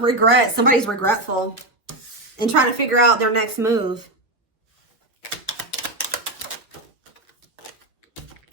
Regret. Somebody's regretful and trying to figure out their next move.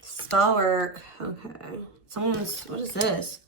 Spell work. Okay. Someone's, what is this?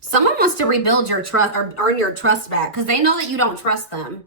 Someone wants to rebuild your trust or earn your trust back because they know that you don't trust them.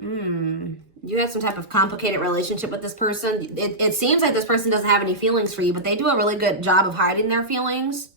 You had some type of complicated relationship with this person. It seems like this person doesn't have any feelings for you, but they do a really good job of hiding their feelings.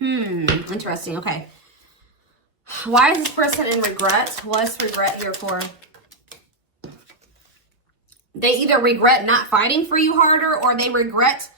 Interesting. Okay. Why is this person in regret? What's regret here for? They either regret not fighting for you harder, or they regret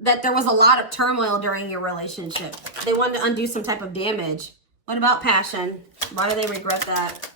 that there was a lot of turmoil during your relationship. They wanted to undo some type of damage. What about passion? Why do they regret that?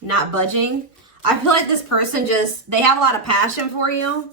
Not budging. I feel like this person just, they have a lot of passion for you.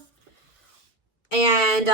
And,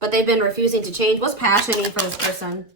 but they've been refusing to change. What's passion mean for this person?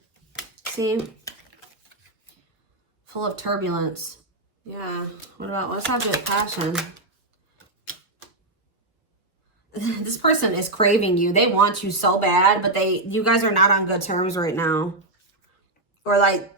See? Full of turbulence. Yeah. What's happening with passion? This person is craving you. They want you so bad, but you guys are not on good terms right now. Or like,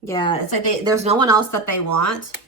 yeah, it's like there's no one else that they want.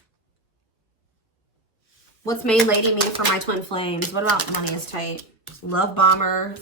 What's main lady mean for my twin flames? What about money is tight? Love bomber.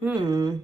Maybe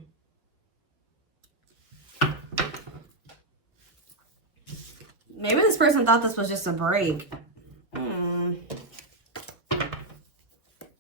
this person thought this was just a break.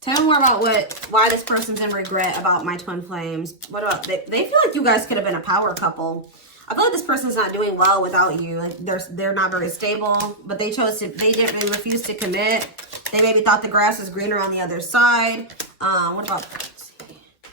Tell me more about why this person's in regret about my twin flames. What about, they feel like you guys could have been a power couple. I feel like this person's not doing well without you. Like they're not very stable, but they didn't really refuse to commit. They maybe thought the grass was greener on the other side. What about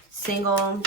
single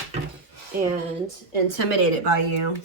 and intimidated by you?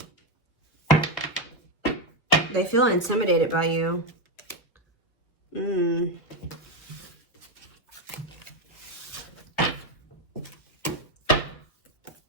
They feel intimidated by you.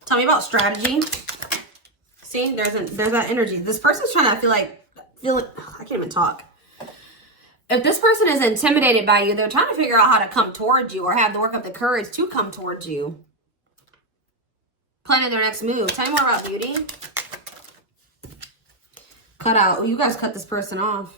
Tell me about strategy. See, there's that energy. This person's trying to I can't even talk. If this person is intimidated by you, they're trying to figure out how to come towards you or have to work up the courage to come towards you. Planning their next move. Tell me more about beauty. Cut out. Oh, you guys cut this person off.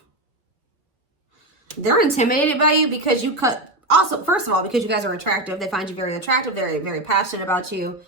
They're intimidated by you because you cut. Also, first of all, because you guys are attractive. They find you very attractive. They're very passionate about you.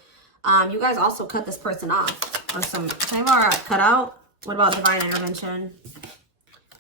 You guys also cut this person off. Or some time cut out. What about divine intervention?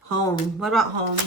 Home. What about home?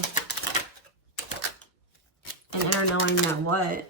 And inner knowing that what?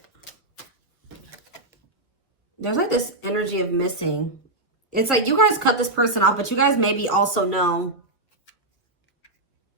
There's like this energy of missing. It's like you guys cut this person off, but you guys maybe also know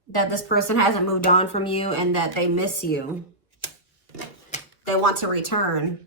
that this person hasn't moved on from you and that they miss you. They want to return.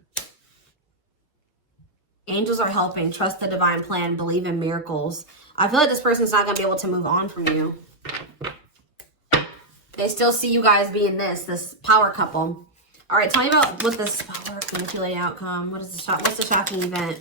Angels are helping. Trust the divine plan. Believe in miracles. I feel like this person's not going to be able to move on from you. They still see you guys being this power couple. All right, tell me about what this power manipulate outcome. What's the shocking event?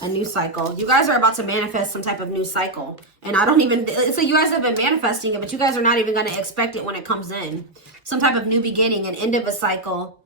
A new cycle. You guys are about to manifest some type of new cycle. And so you guys have been manifesting it, but you guys are not even going to expect it when it comes in. Some type of new beginning, an end of a cycle.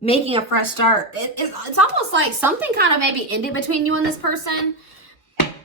Making a fresh start. It's almost like something kind of maybe ended between you and this person.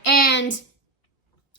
And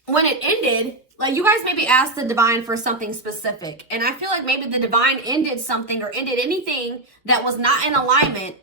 when it ended, like you guys maybe asked the divine for something specific. And I feel like maybe the divine ended something or ended anything that was not in alignment.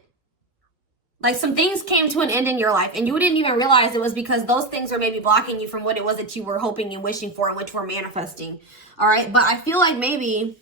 Like some things came to an end in your life and you didn't even realize it was because those things are maybe blocking you from what it was that you were hoping and wishing for and which were manifesting. All right. But I feel like maybe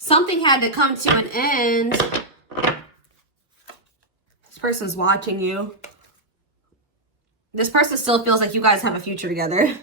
something had to come to an end. This person's watching you. This person still feels like you guys have a future together.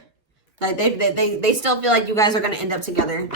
Like they still feel like you guys are going to end up together.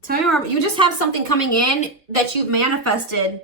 Tell me more. You just have something coming in that you've manifested.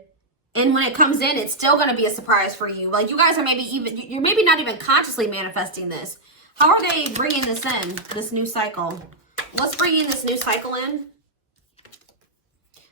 And when it comes in, it's still going to be a surprise for you. Like you guys are you're maybe not even consciously manifesting this. How are they bringing this in, this new cycle? What's bringing this new cycle in?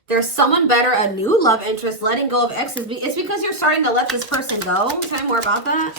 There's someone better, a new love interest, letting go of exes. It's because you're starting to let this person go. Tell me more about that.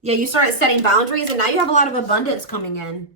Yeah, you started setting boundaries, and now you have a lot of abundance coming in.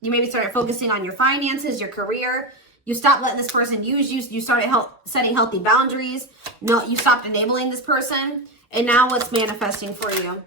You maybe started focusing on your finances, your career. You stopped letting this person use you. You started setting healthy boundaries. No, you stopped enabling this person. And now what's manifesting for you?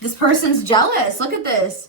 This person's jealous. Look at this.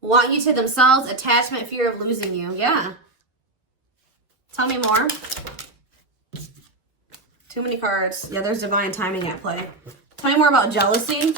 Want you to themselves, attachment, fear of losing you. Yeah. Tell me more. Too many cards. Yeah, there's divine timing at play. Tell me more about jealousy.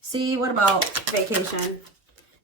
See, what about vacation?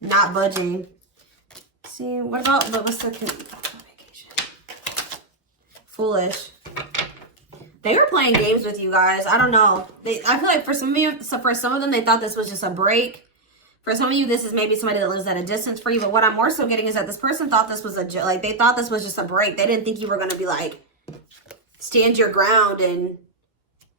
Not budging. See, what about, what's the vacation? Foolish. They were playing games with you guys. I don't know. I feel like for some of you, for some of them, they thought this was just a break. For some of you, this is maybe somebody that lives at a distance for you. But what I'm more so getting is that this person thought this was they thought this was just a break. They didn't think you were going to be like, stand your ground and,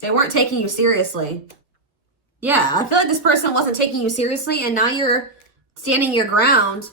they weren't taking you seriously. Yeah, I feel like this person wasn't taking you seriously, and now you're standing your ground.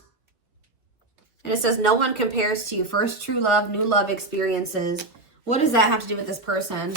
And it says, no one compares to you. First true love, new love experiences. What does that have to do with this person?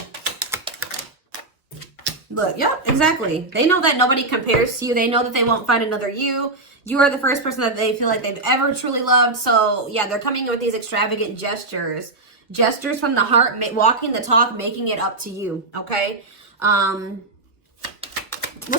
Look, yep, exactly. They know that nobody compares to you. They know that they won't find another you. You are the first person that they feel like they've ever truly loved. So, yeah, they're coming in with these extravagant gestures. Gestures from the heart, walking the talk, making it up to you, okay? What's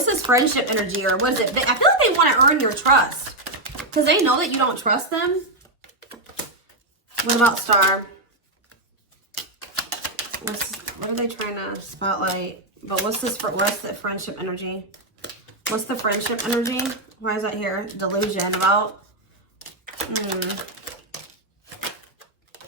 this friendship energy, or what is it? I feel like they want to earn your trust because they know that you don't trust them. What about star? What are they trying to spotlight? But what's the friendship energy? What's the friendship energy? Why is that here? Delusion about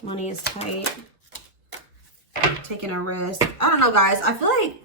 money is tight. Taking a risk. I don't know, guys. I feel like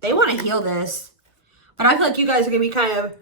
they want to heal this. But I feel like you guys are going to be kind of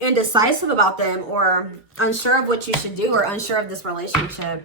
indecisive about them, or unsure of what you should do, or unsure of this relationship.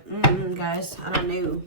Guys, I don't know.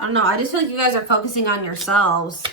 I don't know. I just feel like you guys are focusing on yourselves.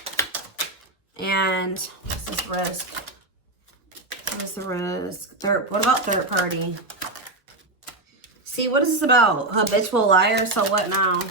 And what's this risk? What is the risk? What about third party? See, what is this about? Habitual liar, so what now?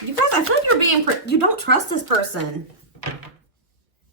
You guys, I feel like you're being, you don't trust this person.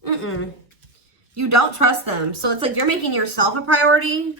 You don't trust them. So it's like you're making yourself a priority.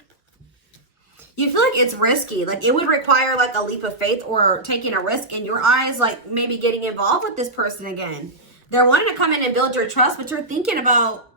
You feel like it's risky. Like it would require like a leap of faith or taking a risk in your eyes, like maybe getting involved with this person again. They're wanting to come in and build your trust, but you're thinking about,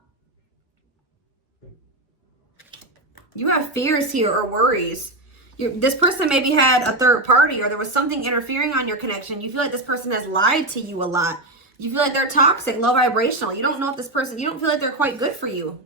you have fears here or worries. This person maybe had a third party, or there was something interfering on your connection. You feel like this person has lied to you a lot. You feel like they're toxic, low vibrational. You don't know if this person, you don't feel like they're quite good for you.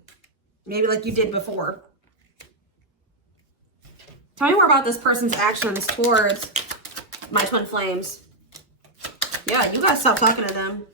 Maybe like you did before. Tell me more about this person's actions towards my twin flames. Yeah, you guys stop talking to them.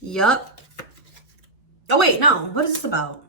Yup. Oh, wait, no. What is this about?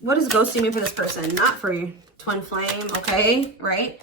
What does ghosting mean for this person? Not for you. Twin flame, okay, right?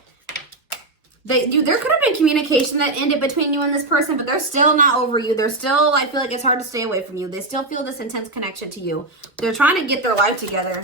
There could have been communication that ended between you and this person, but they're still not over you. They're still, I feel like it's hard to stay away from you. They still feel this intense connection to you. They're trying to get their life together.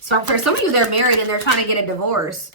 So for some of you, they're married and they're trying to get a divorce.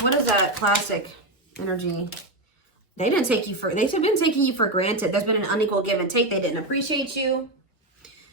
What is that classic energy? They've been taking you for granted. There's been an unequal give and take. They didn't appreciate you.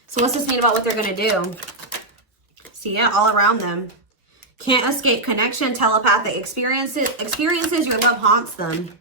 So what's this mean about what they're going to do? See, yeah, all around them. Can't escape connection, telepathic experiences. Your love haunts them.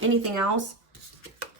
Anything else?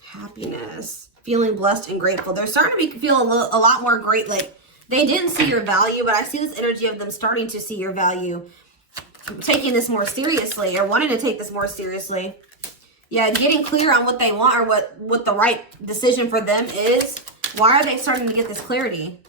Happiness. Feeling blessed and grateful. They're starting to feel a lot more great. Like, they didn't see your value, but I see this energy of them starting to see your value. Taking this more seriously, or wanting to take this more seriously. Yeah, getting clear on what they want, or what the right decision for them is. Why are they starting to get this clarity?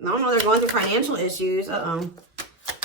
I don't know, they're going through financial issues.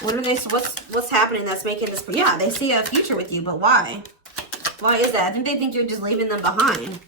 What are they, what's happening that's making this, yeah, they see a future with you, but why? Why is that? I think they think you're just leaving them behind.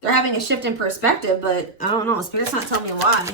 They're having a shift in perspective, but I don't know, Spirit's not telling me why.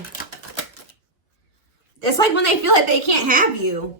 It's like when they feel like they can't have you.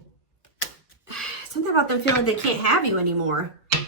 Something about them feeling they can't have you anymore. It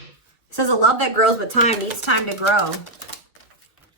says a love that grows with time needs time to grow.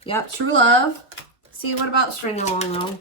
Yep, true love. See, what about string along though?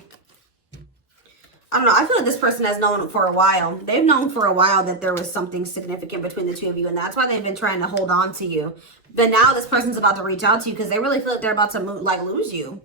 I don't know. I feel like this person has known for a while. They've known for a while that there was something significant between the two of you. And that's why they've been trying to hold on to you. But now this person's about to reach out to you because they really feel like they're about to lose you.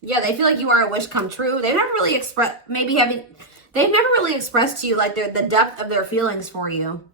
Yeah, they feel like you are a wish come true. They've never really expressed, they've never really expressed to you like the depth of their feelings for you.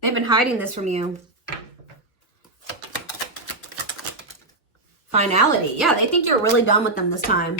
They've been hiding this from you. Finality. Yeah, they think you're really done with them this time.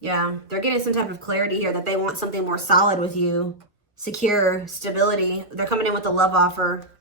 Yeah, they're getting some type of clarity here that they want something more solid with you. Secure, stability. They're coming in with a love offer.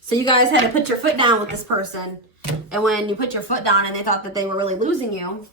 So you guys had to put your foot down with this person. And when you put your foot down and they thought that they were really losing you,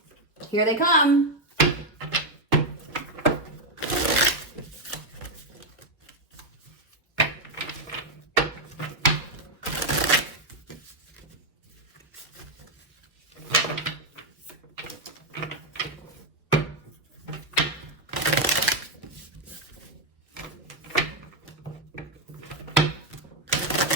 here they come.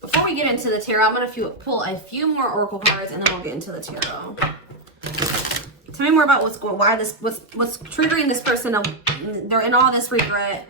Before we get into the tarot, I'm going to pull a few more oracle cards and then we'll get into the tarot. Tell me more about what's triggering this person. They're in all this regret.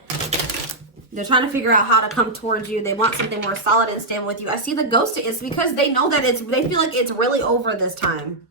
They're trying to figure out how to come towards you. They want something more solid and stable with you. I see the ghost. It's because they know that they feel like it's really over this time.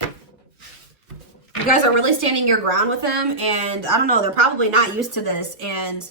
You guys are really standing your ground with them, and I don't know, they're probably not used to this, and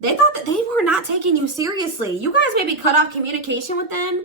they thought that they were not taking you seriously. You guys maybe cut off communication with them,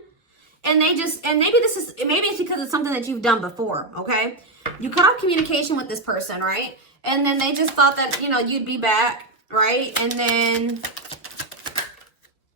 and maybe it's because it's something that you've done before, okay? You cut off communication with this person, right? And then they just thought that, you know, you'd be back, right? And then,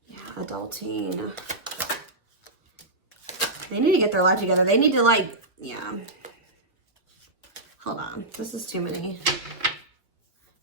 yeah, adulting. They need to get their life together. They need to, yeah. Hold on. This is too many.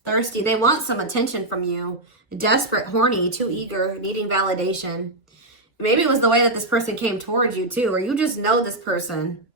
Thirsty. They want some attention from you. Desperate, horny, too eager, needing validation. Maybe it was the way that this person came towards you too, or you just know this person.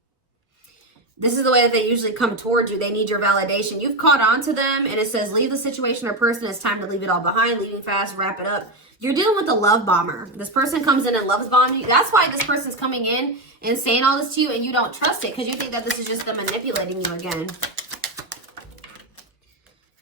This is the way that they usually come towards you. They need your validation. You've caught on to them, and it says, leave the situation or person. It's time to leave it all behind. Leaving fast, wrap it up. You're dealing with a love bomber. This person comes in and loves bombing you. That's why this person's coming in and saying all this to you, and you don't trust it because you think that this is just them manipulating you again.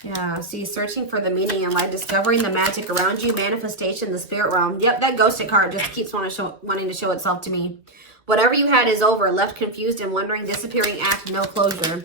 Yeah, see, searching for the meaning in life, discovering the magic around you, manifestation, the spirit realm. Yep, that ghosted card just keeps wanting to show itself to me. Whatever you had is over, left confused and wondering, disappearing act, no closure.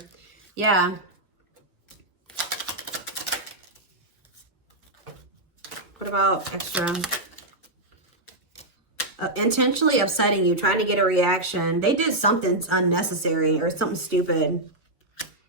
Yeah. What about extra? Intentionally upsetting you, trying to get a reaction. They did something unnecessary or something stupid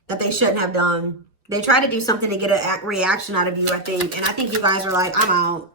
that they shouldn't have done. They try to do something to get a reaction out of you, I think. And I think you guys are like, I'm out.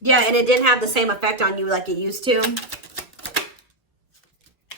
Yeah, and it didn't have the same effect on you like it used to.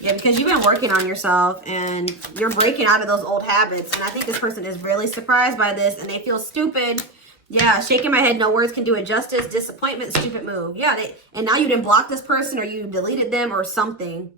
Yeah, because you've been working on yourself and you're breaking out of those old habits. And I think this person is really surprised by this and they feel stupid. Yeah, shaking my head, no words can do it justice. Disappointment, stupid move. Yeah, and now you didn't block this person or you deleted them or something.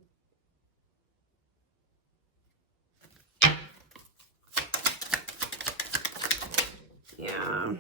Yeah.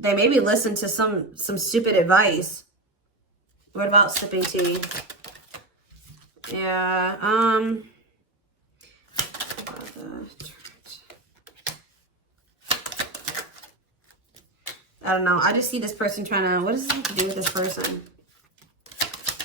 They maybe listened to some stupid advice. What about sipping tea? Yeah, I don't know. I just see this person trying to, what does this have to do with this person?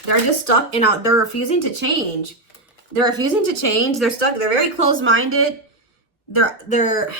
They're just stuck, they're refusing to change. They're refusing to change. They're stuck. They're very closed-minded. They're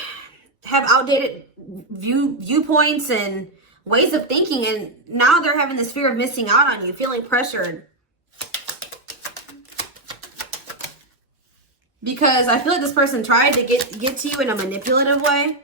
have outdated viewpoints and ways of thinking. And now they're having this fear of missing out on you, feeling pressured. Because I feel like this person tried to get to you in a manipulative way.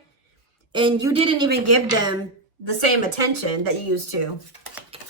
And you didn't even give them the same attention that you used to.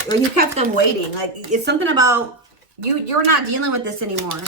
Or you kept them waiting. Like, it's something about you're not dealing with this anymore.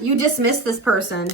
You dismiss this person.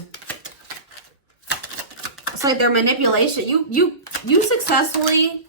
It's like their manipulation. You successfully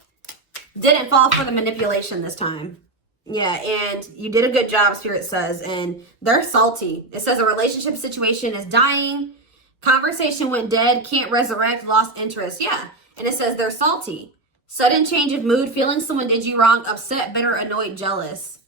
didn't fall for the manipulation this time. Yeah, and you did a good job, Spirit says, and they're salty. It says a relationship situation is dying. Conversation went dead, can't resurrect, lost interest. Yeah, and it says they're salty. Sudden change of mood, feeling someone did you wrong, upset, bitter, annoyed, jealous.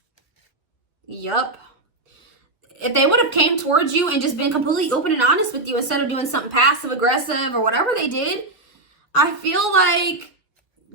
Yup. If they would have came towards you and just been completely open and honest with you instead of doing something passive aggressive or whatever they did, I feel like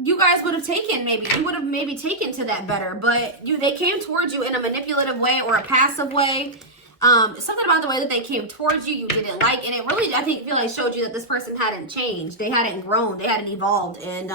you guys would have taken, you would have maybe taken to that better. But they came towards you in a manipulative way or a passive way. Something about the way that they came towards you didn't like, and it really, I feel like showed you that this person hadn't changed. They hadn't grown. They hadn't evolved. And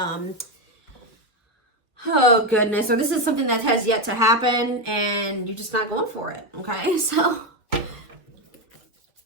oh goodness, or this is something that has yet to happen, and you're just not going for it. Okay, so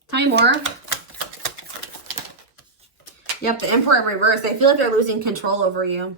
tell me more. Yep, the Emperor in reverse. They feel like they're losing control over you.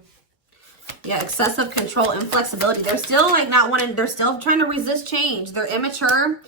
Yeah, excessive control, inflexibility. They're still like not wanting, they're still trying to resist change. They're immature.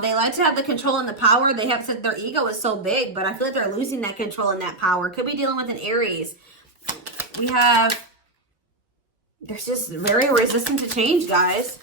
They like to have the control and the power. They have said their ego is so big, but I feel like they're losing that control and that power. Could be dealing with an Aries. We have, they're just very resistant to change, guys.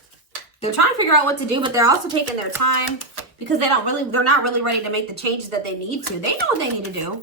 They're trying to figure out what to do, but they're also taking their time because they're not really ready to make the changes that they need to. They know what they need to do.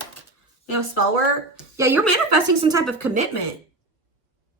You know, spell work. Yeah, you're manifesting some type of commitment.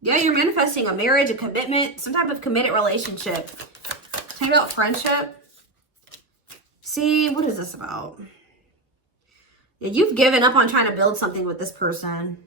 Yeah, you're manifesting a marriage, a commitment, some type of committed relationship. Talk about friendship. See, what is this about? Yeah, you've given up on trying to build something with this person.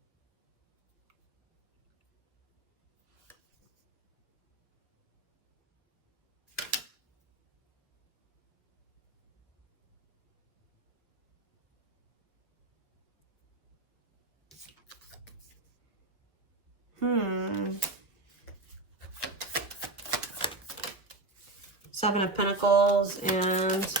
Seven of Pentacles and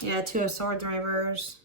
yeah, Two of Swords in reverse.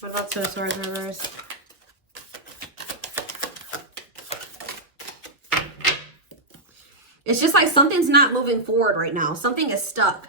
What about Two of Swords in reverse? It's just like something's not moving forward right now. Something is stuck.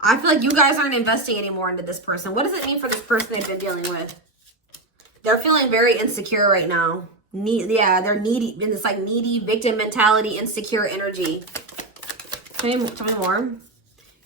I feel like you guys aren't investing anymore into this person. What does it mean for this person they've been dealing with? They're feeling very insecure right now. Yeah, they're needy, in this like needy victim mentality, insecure energy. Tell me more.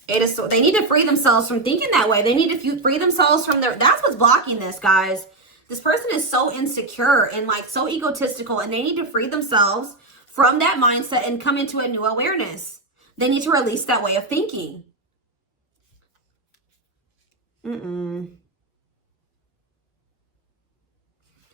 Eight of Swords. They need to free themselves from thinking that way. They need to free themselves from their, that's what's blocking this, guys. This person is so insecure and like so egotistical, and they need to free themselves from that mindset and come into a new awareness. They need to release that way of thinking.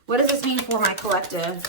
What does this mean for my collective?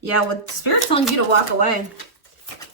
Yeah, what Spirit's telling you to walk away.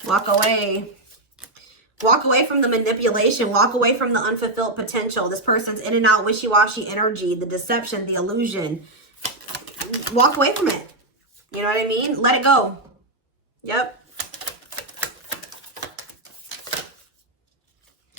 Walk away. Walk away from the manipulation. Walk away from the unfulfilled potential. This person's in and out wishy-washy energy, the deception, the illusion. Walk away from it. You know what I mean? Let it go. Yep.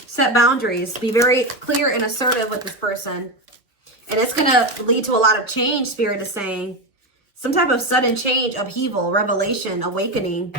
Set boundaries. Be very clear and assertive with this person. And it's going to lead to a lot of change, Spirit is saying. Some type of sudden change, upheaval, revelation, awakening.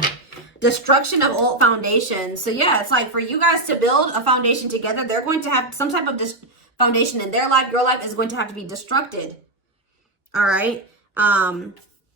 Destruction of old foundations. So yeah, it's like for you guys to build a foundation together, they're going to have some type of foundation in their life. Your life is going to have to be destructed. All right.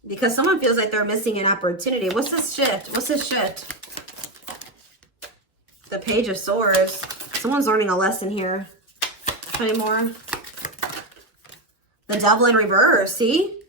Because someone feels like they're missing an opportunity. What's this shift? What's this shift? The Page of Swords. Someone's learning a lesson here. Any more? The Devil in reverse. See?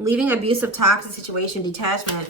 Leaving abusive, toxic situation, detachment.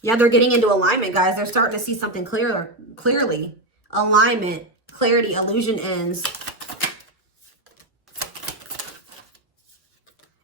Yeah, they're getting into alignment, guys. They're starting to see something clearly. Alignment, clarity, illusion ends.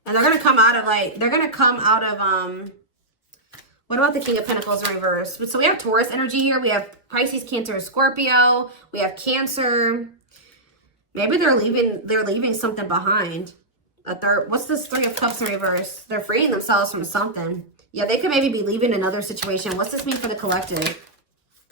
And they're going to come out of what about the King of Pentacles in reverse? So we have Taurus energy here. We have Pisces, Cancer, Scorpio. We have Cancer. Maybe they're leaving something behind. What's this Three of Cups in reverse? They're freeing themselves from something. Yeah, they could maybe be leaving another situation. What's this mean for the collective?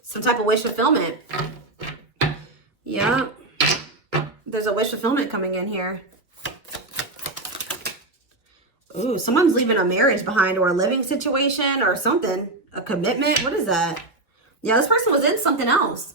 Some type of wish fulfillment. Yeah. There's a wish fulfillment coming in here. Ooh, someone's leaving a marriage behind or a living situation or something. A commitment. What is that? Yeah, this person was in something else.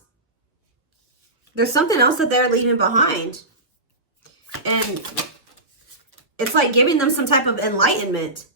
There's something else that they're leaving behind. And it's like giving them some type of enlightenment.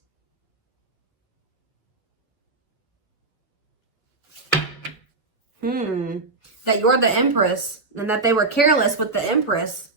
That you're the Empress and that they were careless with the Empress.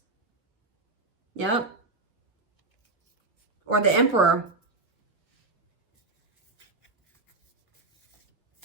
Yep. Or the Emperor.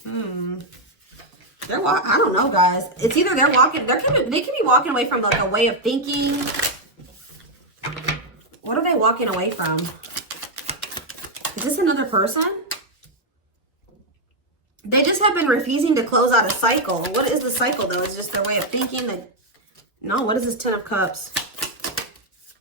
I don't know, guys. It's either they're walking, they could be walking away from like a way of thinking. What are they walking away from? Is this another person? They just have been refusing to close out a cycle. What is the cycle, though? It's just their way of thinking. That, no, what is this 10 of Cups?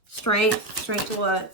Strength. Strength to what?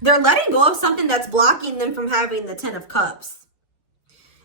They're letting go of something that's blocking them from having the 10 of Cups.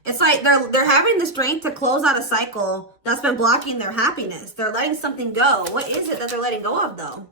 It's like they're having the strength to close out a cycle that's been blocking their happiness. They're letting something go. What is it that they're letting go of, though?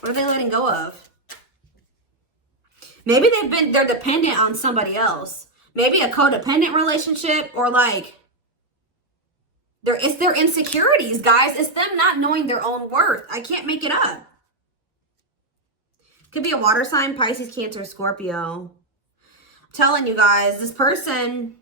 What are they letting go of? Maybe they're dependent on somebody else. Maybe a codependent relationship, or like it's their insecurities, guys. It's them not knowing their own worth. I can't make it up. Could be a water sign, Pisces, Cancer, Scorpio. I'm telling you guys, this person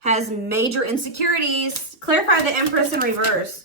has major insecurities. Clarify the Empress in reverse.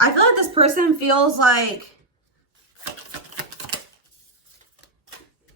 I feel like this person feels like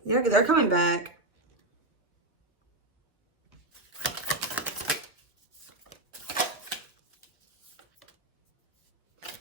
they're coming back.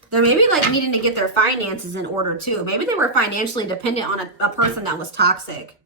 They're maybe like needing to get their finances in order too. Maybe they were financially dependent on a person that was toxic.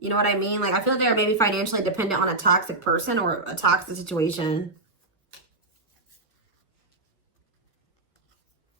You know what I mean? Like I feel like they're maybe financially dependent on a toxic person or a toxic situation.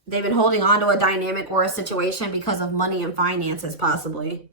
They've been holding on to a dynamic or a situation because of money and finances, possibly.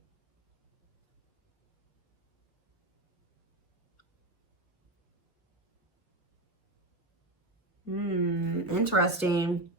Interesting.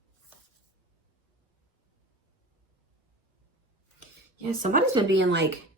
Yeah, somebody's been being like,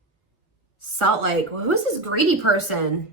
who is this greedy person?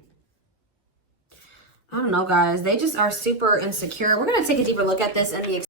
I don't know, guys. They just are super insecure. We're going to take a deeper look at this in the